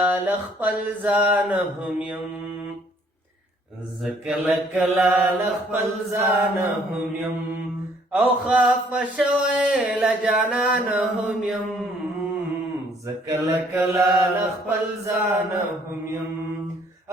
لخپل ځان هم یم زه کله کله لخپل ځان هم یم او خفه شوی له جانان هم یم زه کله کله لخپل ځان هم یم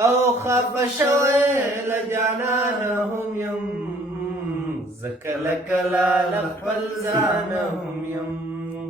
او خفه شوی له جانان هم یم زه کله کله لخپل ځان هم یم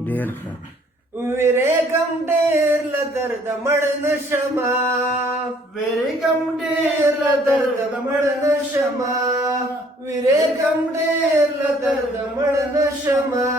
ډېر ښه ویریږم ډېر له درده مړ نشمه ویریږم ډېر له درده مړ نشمه ویریږم ډېر له درده مړ نشمه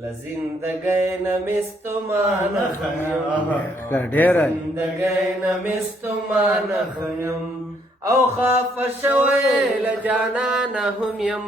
له زندګۍ نه مې ستومانه ښه یم ډېره زندګۍ نه مې ستومانه ښه یم او خفه شوی له جانانه هم یم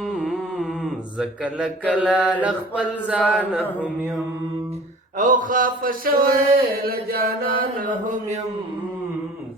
زه کله کله له خپل ځانه هم یم او خفه شوی له جانانه هم یم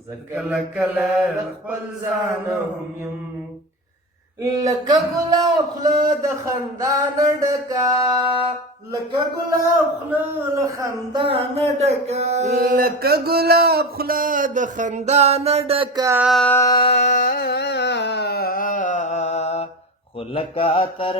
زه کله کله له خپل ځانه هم یم لکه ګلاب خوله د خندا نه ډکه لکه ګلاب خوله له خندا نه ډکه لکه ګلاب خوله د خندا نه ډکه خو لکه تر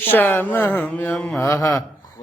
شان هم یم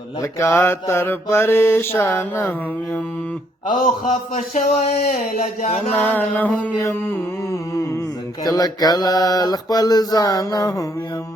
لکه تر پریشان هم یم او خفه شوی له جانان هم یم کله کله له خپل ځان هم یم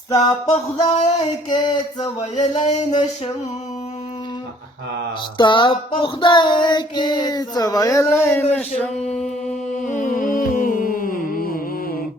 ستا په خدای کې څه ویلی نشم ستا په خدای کې څه ویلی نشم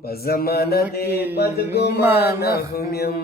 په زمانه دې بدګمانه هم یم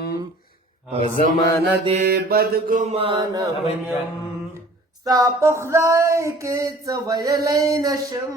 په زمانه دې بدګمانه هم یم ستا په خدای کې څه ویلی نشم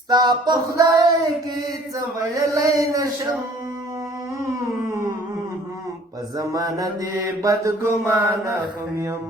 ستا په خدای کې څه ویلی نشم په زمانه دې بدګمانه هم یم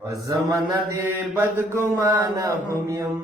په زمانه دې بدګمانه هم یم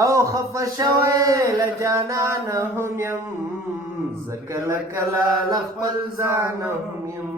او خفه شوی له جانانه هم یم زه کله کله له خپل ځانه هم یم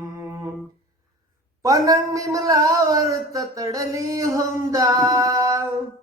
په ننګ مې ملا ورته تړلې هم ده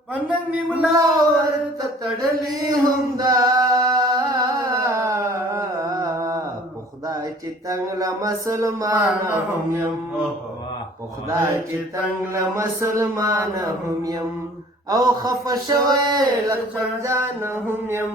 په ننګ مې ملا ورته تړلې هم ده په خدای چې تنګ له مسلمانه هم یم په خدای چې تنګ له مسلمانه هم یم او خفه شوی له خپل ځانه هم یم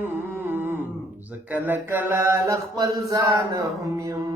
زه کله کله له خپل ځانه هم یم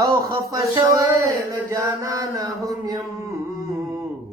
او خفه شوی له جانانه هم یم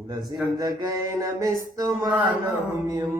له زندګۍ نه مې ستومانه هم یم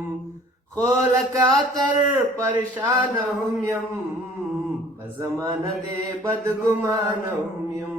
خو لکه تر پریشانه هم یم په زمانه دې بدګمانه هم یم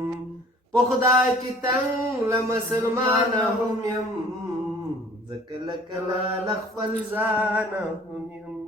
په خدای چې تنګ له مسلمانه هم یم زه کله کله له خپل ځانه هم یم